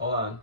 Hold on.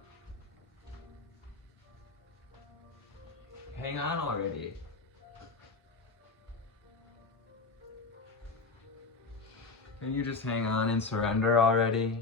Hang on already. Can you just hang on and surrender already?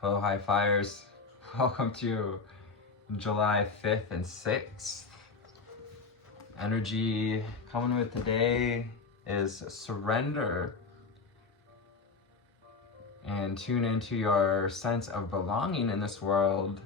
Hello, high flyers. Welcome to July 5th and 6th. Energy coming with today is surrender. And tune into your sense of belonging in this world.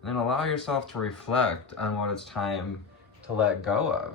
And then allow yourself to reflect on what it's time to let go of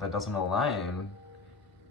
that doesn't align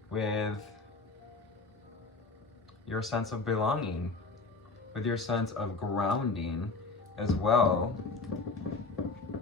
with your sense of belonging, with your sense of grounding as well.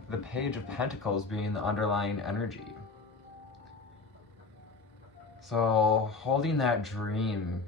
The Page of Pentacles being the underlying energy. So holding that dream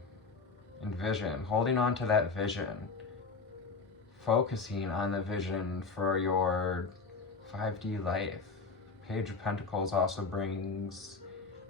and vision, holding on to that vision, focusing on the vision for your 5D life. Page of Pentacles also brings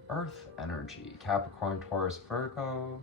Earth energy, Capricorn, Taurus, Virgo.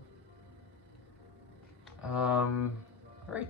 Very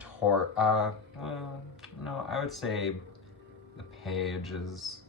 no, I would say the page is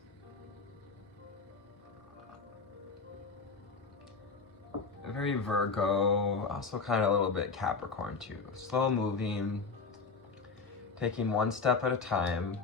very Virgo, also kind of a little bit Capricorn too. Slow moving, taking one step at a time.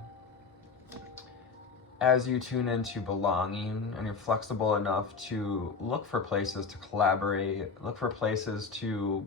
As you tune into belonging and you're flexible enough to look for places to collaborate, look for places to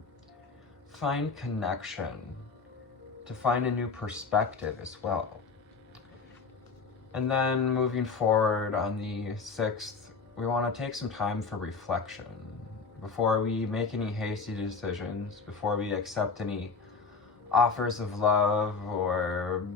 find connection, to find a new perspective as well. And then moving forward on the 6th, we want to take some time for reflection before we make any hasty decisions, before we accept any offers of love or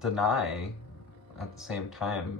deny at the same time.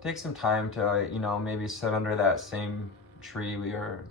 Take some time to, maybe sit under that same tree we are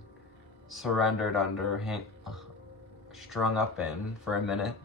surrendered under, strung up in for a minute.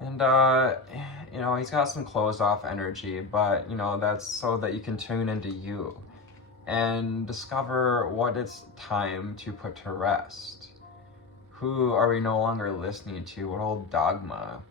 And, he's got some closed off energy, but, that's so that you can tune into you and discover what it's time to put to rest. Who are we no longer listening to? What old dogma?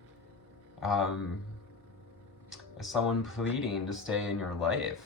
Is someone pleading to stay in your life?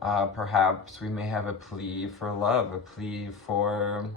Perhaps we may have a plea for love, a plea for...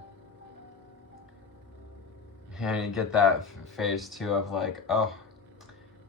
And you get that phase too of like, oh,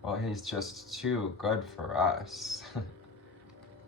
well, he's just too good for us.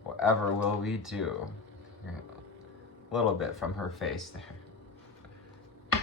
Whatever will we do? A little bit from her face there.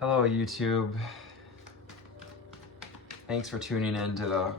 Hello, YouTube. Thanks for tuning in to the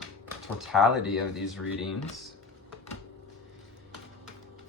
totality of these readings.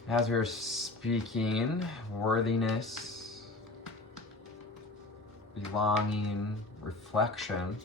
As we were speaking, worthiness, belonging, reflection.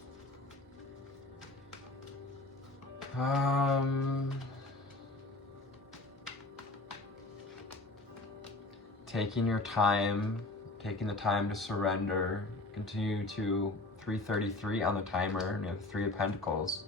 Taking your time, taking the time to surrender. Continue to 333 on the timer, and you have 3 of Pentacles.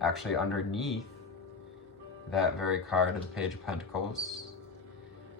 Actually underneath that very card of the Page of Pentacles,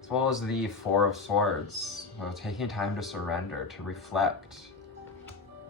as well as the 4 of Swords. So taking time to surrender, to reflect.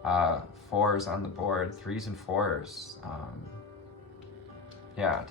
4s on the board, 3s and 4s.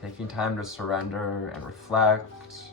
Taking time to surrender and reflect.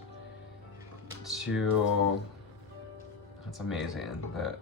That's amazing that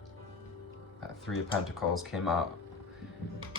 3 of Pentacles came out.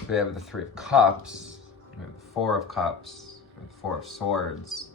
We have the 3 of Cups, we have the 4 of Cups, we have the 4 of Swords.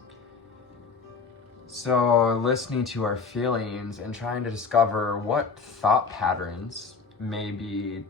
So listening to our feelings and trying to discover what thought patterns may be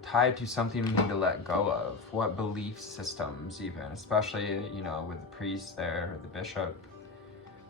tied to something we need to let go of, what belief systems even, especially, with the priest there, the bishop.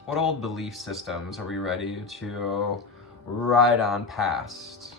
What old belief systems are we ready to ride on past?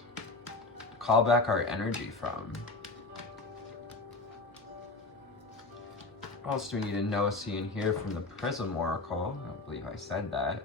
Call back our energy from? What else do we need to know, see, and hear from the Prism Oracle? I don't believe I said that.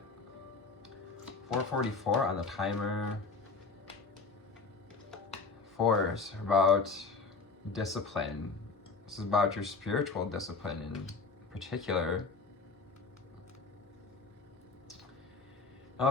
444 on the timer. 4s are about discipline. This is about your spiritual discipline in particular.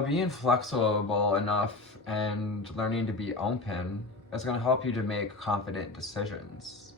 Being flexible enough and learning to be open is going to help you to make confident decisions.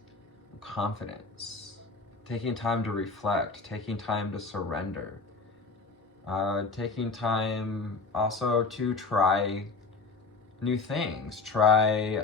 Confidence. Taking time to reflect, taking time to surrender. Taking time also to try new things. Try,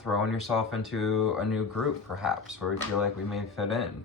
throwing yourself into a new group, perhaps, where we feel like we may fit in.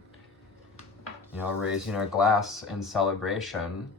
Raising our glass in celebration.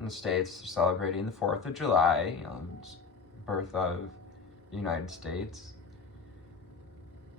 In the States, celebrating the 4th of July, birth of the United States,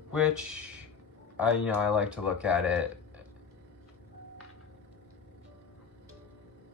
which, I like to look at it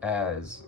as,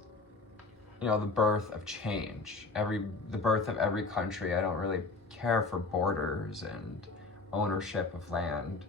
the birth of change, the birth of every country. I don't really care for borders and ownership of land,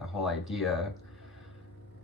the whole idea,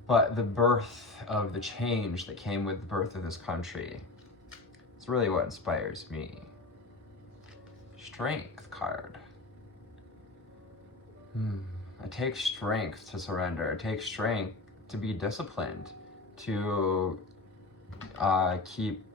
but the birth of the change that came with the birth of this country. It's really what inspires me. Strength card. It takes strength to surrender. It takes strength to be disciplined, to keep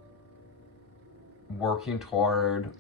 working toward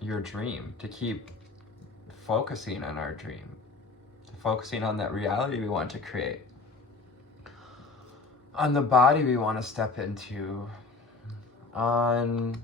your dream, to keep focusing on our dream, focusing on that reality we want to create, on the body we want to step into, on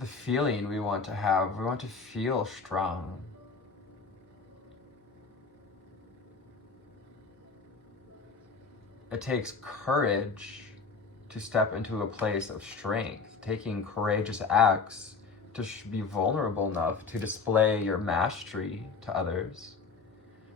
the feeling we want to have. We want to feel strong. It takes courage to step into a place of strength, taking courageous acts to be vulnerable enough to display your mastery to others,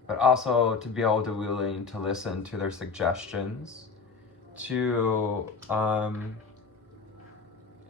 but also to be able to willing to listen to their suggestions, to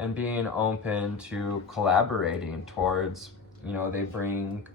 and being open to collaborating towards, they bring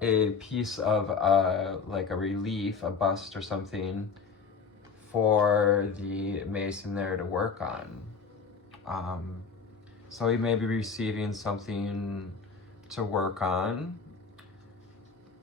a piece of like a relief, a bust or something for the mason there to work on. So you may be receiving something to work on,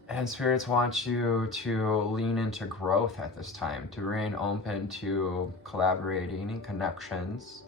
and spirits want you to lean into growth at this time, to remain open to collaborating and connections,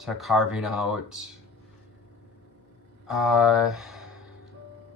to carving out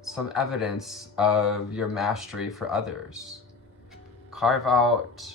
some evidence of your mastery for others. Carve out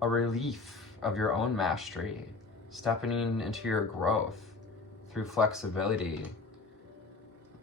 a relief of your own mastery, stepping into your growth through flexibility.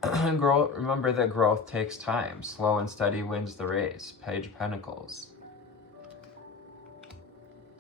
Remember that growth takes time. Slow and steady wins the race. Page of Pentacles.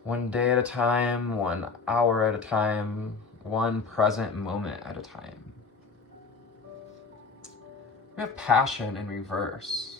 One day at a time, 1 hour at a time, one present moment at a time. We have passion in reverse.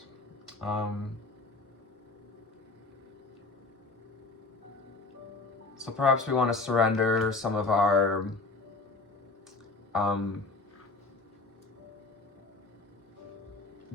So perhaps we want to surrender some of our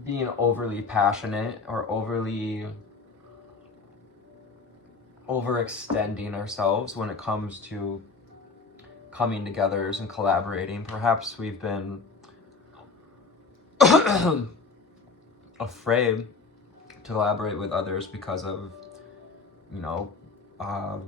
being overly passionate or overextending ourselves when it comes to coming together and collaborating. Perhaps we've been afraid to collaborate with others because of,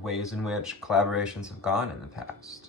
ways in which collaborations have gone in the past.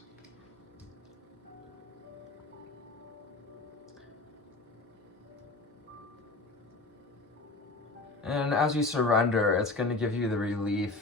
And as you surrender, it's going to give you the relief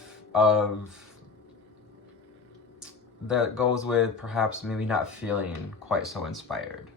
that goes with perhaps maybe not feeling quite so inspired.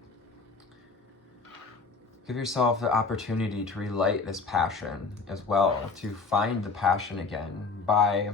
Give yourself the opportunity to relight this passion as well, to find the passion again by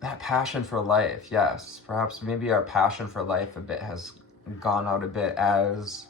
that passion for life. Yes, perhaps maybe our passion for life has gone out a bit as,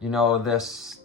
this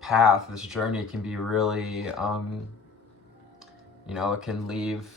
path, this journey can be really, it can leave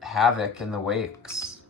havoc in the wakes.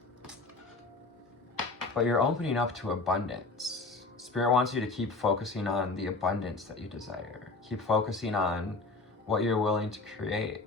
But you're opening up to abundance. Spirit wants you to keep focusing on the abundance that you desire. Keep focusing on what you're willing to create,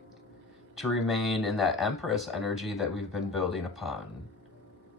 to remain in that Empress energy that we've been building upon.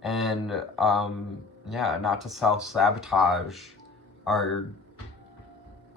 And not to self-sabotage our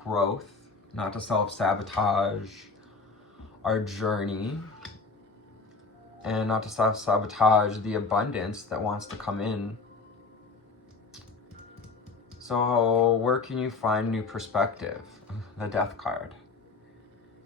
growth, not to self-sabotage our journey, and not to self-sabotage the abundance that wants to come in. So where can you find new perspective? The Death card.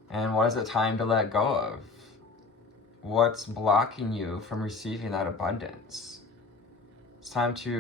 And what is it time to let go of? What's blocking you from receiving that abundance? It's time to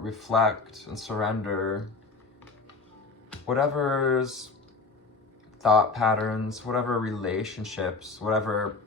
reflect and surrender whatever's thought patterns, whatever relationships, whatever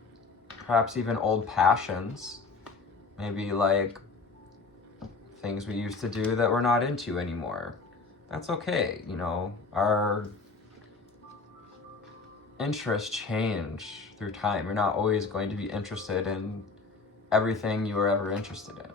perhaps even old passions, maybe like things we used to do that we're not into anymore. That's okay, you know, our interests change through time. You're not always going to be interested in everything you were ever interested in.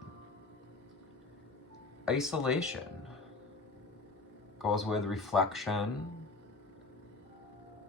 Isolation goes with reflection,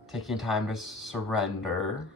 taking time to surrender,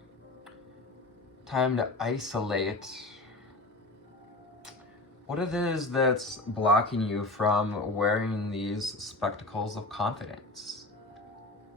time to isolate what it is that's blocking you from wearing these spectacles of confidence,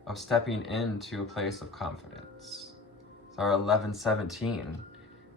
of stepping into a place of confidence. It's our 1117,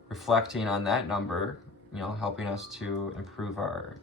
reflecting on that number, you know, helping us to improve our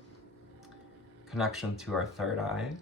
connection to our third eye.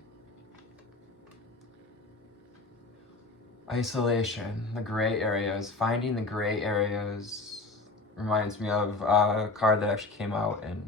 Isolation, the gray areas, finding the gray areas reminds me of a card that actually came out in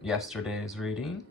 yesterday's reading.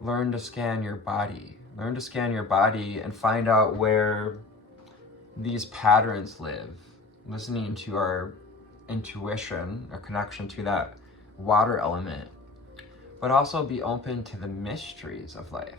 Learn to scan your body. Learn to scan your body and find out where these patterns live. Listening to our intuition, our connection to that water element, but also be open to the mysteries of life.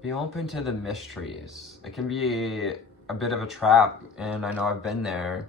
Be open to the mysteries. It can be a bit of a trap, and I know I've been there,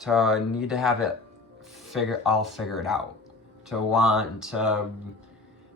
to need to have it all figured out. To want to,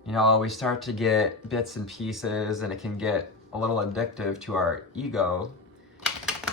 you know, we start to get bits and pieces, and it can get a little addictive to our ego.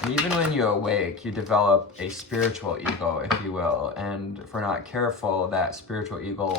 And even when you awake, you develop a spiritual ego, if you will. And if we're not careful, that spiritual ego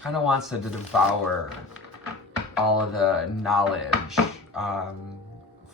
kind of wants to devour all of the knowledge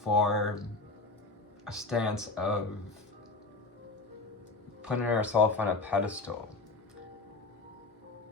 for a stance of putting ourselves on a pedestal.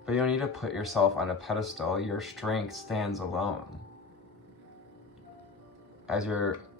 But you don't need to put yourself on a pedestal. Your strength stands alone.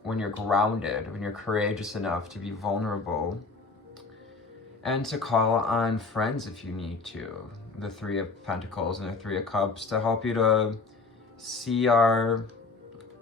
When you're grounded, when you're courageous enough to be vulnerable and to call on friends if you need to. The Three of Pentacles and the Three of Cups to help you to see our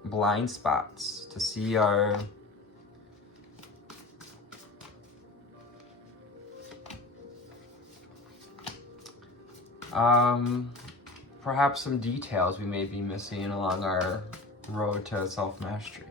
blind spots, to see our perhaps some details we may be missing along our road to self-mastery.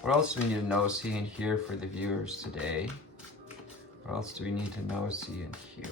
What else do we need to know, see, and hear for the viewers today? What else do we need to know, see, and hear?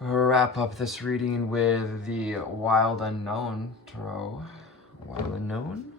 We'll wrap up this reading with the Wild Unknown Tarot. Wild Unknown?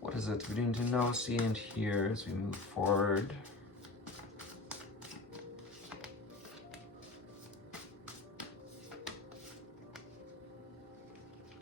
What is it we need to know, see, and hear as we move forward?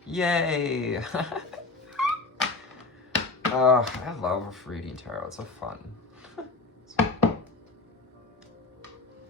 Yay! I love reading tarot. It's so fun.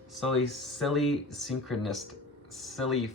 Silly synchronistic. Silly.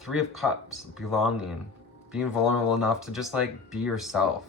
Three of Cups, belonging, being vulnerable enough to just like be yourself.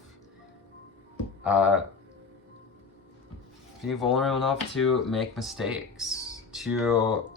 Be vulnerable enough to make mistakes, to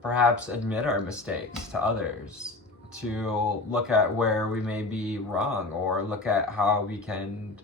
perhaps admit our mistakes to others, to look at where we may be wrong, or look at how we can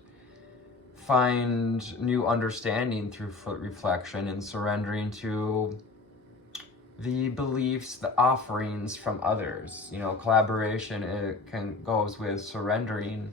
find new understanding through reflection and surrendering to the beliefs, the offerings from others. You know, collaboration, goes with surrendering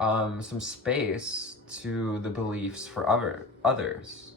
some space to the beliefs for others.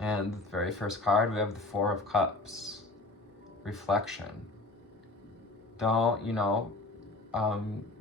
And the very first card, we have the Four of Cups. Reflection. Don't,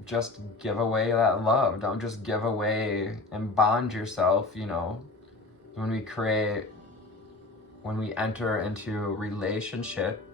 just give away that love. Don't just give away and bond yourself, you know. When we enter into a relationship,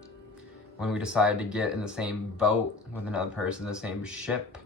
when we decide to get in the same boat with another person, the same ship,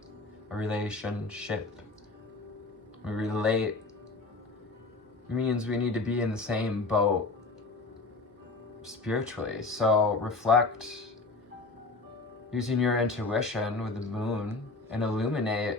a relationship, we relate, means we need to be in the same boat spiritually. So reflect using your intuition with the moon and illuminate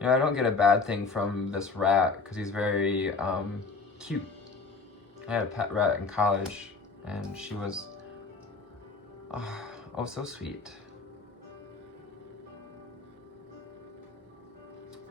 you know, I don't get a bad thing from this rat because he's very cute. I had a pet rat in college and she was oh so sweet.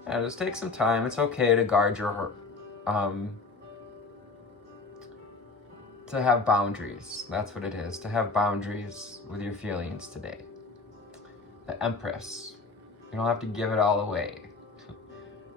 Yeah, just take some time. It's okay to guard your to have boundaries. That's what it is, to have boundaries with your feelings today. The Empress. You don't have to give it all away.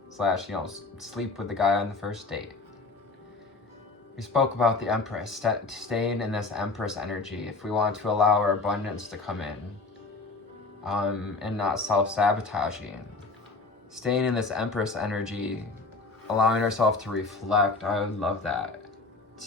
Slash, you know, sleep with the guy on the first date. We spoke about the Empress, staying in this Empress energy if we want to allow our abundance to come in, and not self-sabotaging. Staying in this Empress energy, allowing ourselves to reflect. I would love that.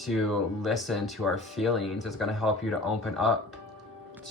To listen to our feelings is going to help you to open up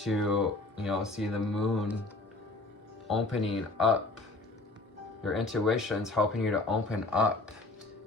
to, you know, see the moon opening up. Your intuition's helping you to open up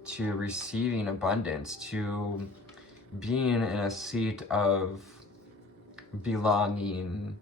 to receiving abundance, to being in a seat of belonging,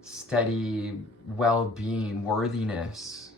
steady well-being, worthiness.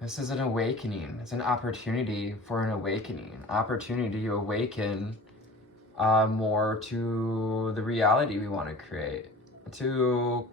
This is an awakening. It's an opportunity for an awakening. Opportunity to awaken more to the reality we want to create. To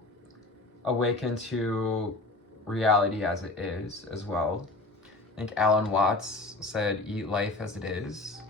awaken to reality as it is as well. I think Alan Watts said, eat life as it is.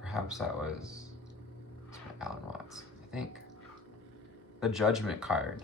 Perhaps that was Alan Watts, I think. The Judgment card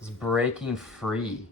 is breaking free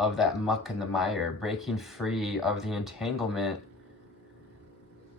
of that muck and the mire, breaking free of the entanglement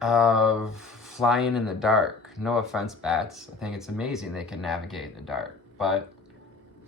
of flying in the dark. No offense, bats. I think it's amazing they can navigate in the dark. But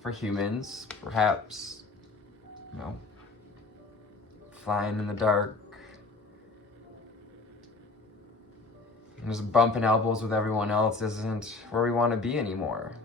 for humans, perhaps, you know, flying in the dark, and just bumping elbows with everyone else isn't where we want to be anymore.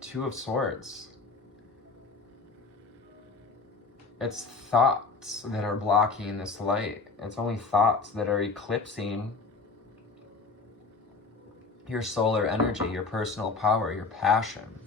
Two of Swords. It's thoughts that are blocking this light. It's only thoughts that are eclipsing your solar energy, your personal power, your passion.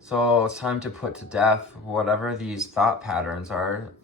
So it's time to put to death whatever these thought patterns are,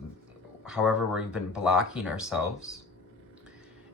however we've been blocking ourselves,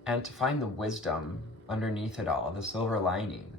and to find the wisdom underneath it all, the silver lining.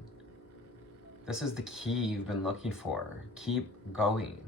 This is the key you've been looking for. Keep going,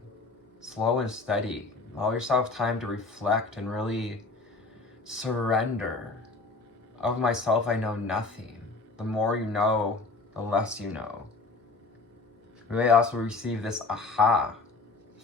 slow and steady. Allow yourself time to reflect and really surrender. Of myself, I know nothing. The more you know, the less you know. We may also receive this aha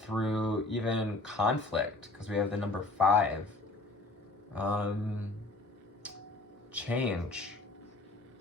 through even conflict, because we have the number 5.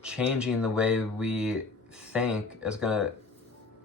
Changing the way we think is gonna,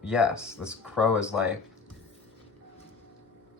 yes, this crow is like,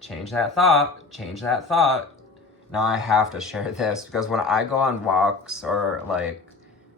change that thought. Now I have to share this, because when I go on walks, or like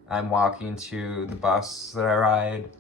I'm walking to the bus that I ride,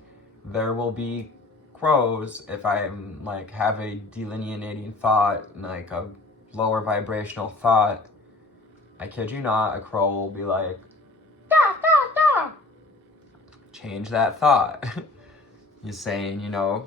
there will be crows. If I'm like have a delineating thought, like a lower vibrational thought, I kid you not, a crow will be like, da, da, da. Change that thought. He's saying, you know,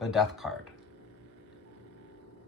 the death card.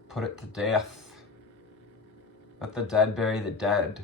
Put it to death. Let the dead bury the dead.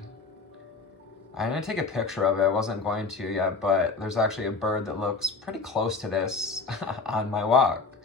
I'm gonna take a picture of it. I wasn't going to yet, but there's actually a bird that looks pretty close to this on my walk,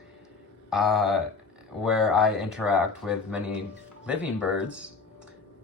where I interact with many living birds,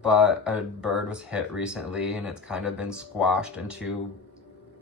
but a bird was hit recently and it's kind of been squashed into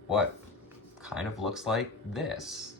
what kind of looks like this.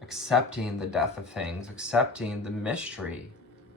Accepting the death of things, accepting the mystery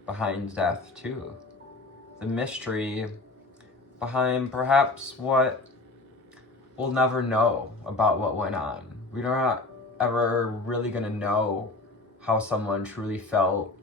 behind death too. The mystery behind perhaps what we'll never know about what went on. We're not ever really gonna know how someone truly felt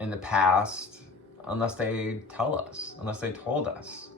in the past unless they tell us, unless they told us.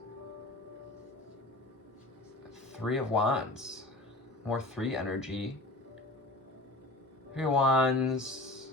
Three of Wands, more 3 energy. 3 of Wands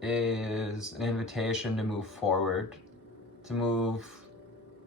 is an invitation to move forward, to move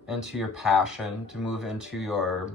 into your passion, to move into your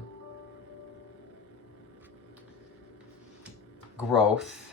growth,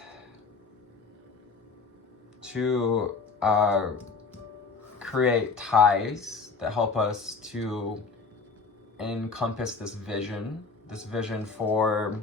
to create ties that help us to encompass this vision for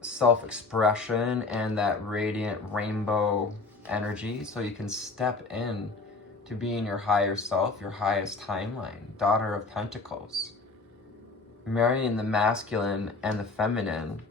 self-expression and that radiant rainbow energy, so you can step in to being your higher self, your highest timeline. Daughter of Pentacles, marrying the masculine and the feminine.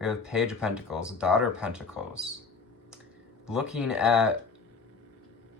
We have Page of Pentacles, Daughter of Pentacles, looking at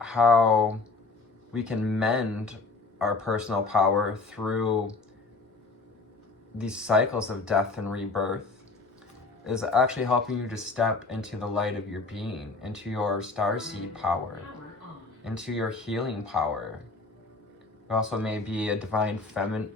how we can mend our personal power through these cycles of death and rebirth, is actually helping you to step into the light of your being, into your starseed power, into your healing power. We also may be a divine feminine,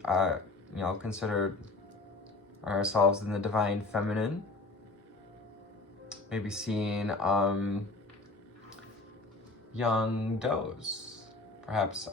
consider ourselves in the divine feminine. Maybe seeing young does, perhaps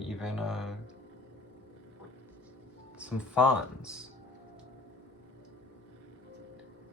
even some fawns.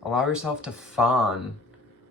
Allow yourself to fawn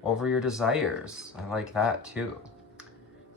over your desires. I like that too.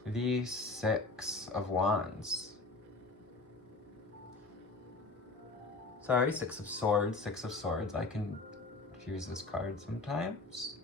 The 6 of Wands. Sorry, 6 of Swords, 6 of Swords. I can confuse this card sometimes.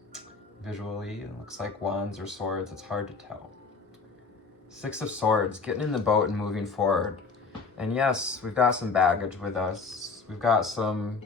Visually, it looks like wands or swords. It's hard to tell. 6 of Swords, getting in the boat and moving forward. And yes, we've got some baggage with us. We've got some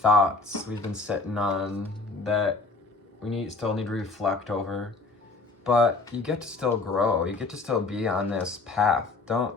thoughts we've been sitting on that we still need to reflect over. But you get to still grow. You get to still be on this path. Don't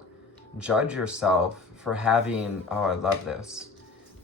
judge yourself for having, oh, I love this.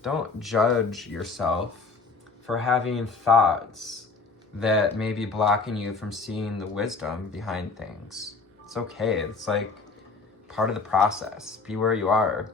Don't judge yourself for having thoughts that may be blocking you from seeing the wisdom behind things. It's okay. It's like part of the process. Be where you are,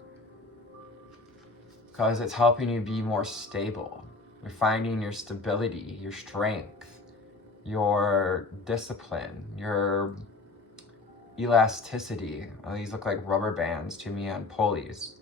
because it's helping you be more stable. You're finding your stability, your strength, your discipline, your elasticity. Oh, these look like rubber bands to me on pulleys.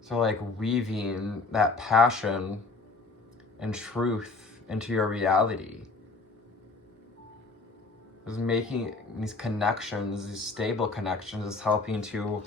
So like weaving that passion and truth into your reality. Is making these connections, these stable connections, is helping to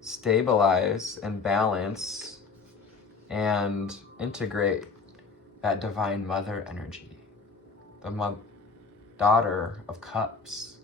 stabilize and balance and integrate that divine mother energy, the daughter of cups.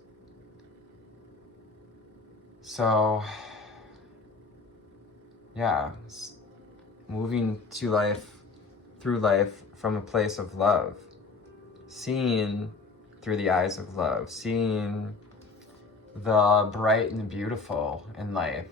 So yeah, moving to life, through life from a place of love, seeing through the eyes of love, seeing the bright and the beautiful in life.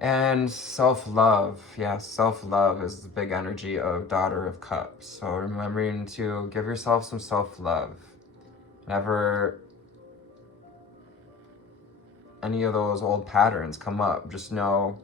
And self-love, yes, self-love is the big energy of Daughter of Cups. So remembering to give yourself some self-love. Whenever any of those old patterns come up, just know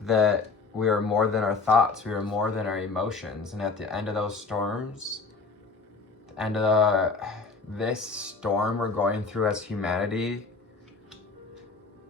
that we are more than our thoughts, we are more than our emotions. And at the end of those storms, the end of this storm we're going through as humanity,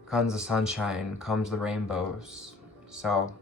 comes the sunshine, comes the rainbows. So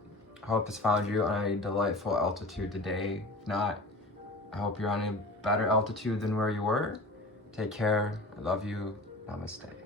I hope this found you on a delightful altitude today. If not, I hope you're on a better altitude than where you were. Take care. I love you. Namaste.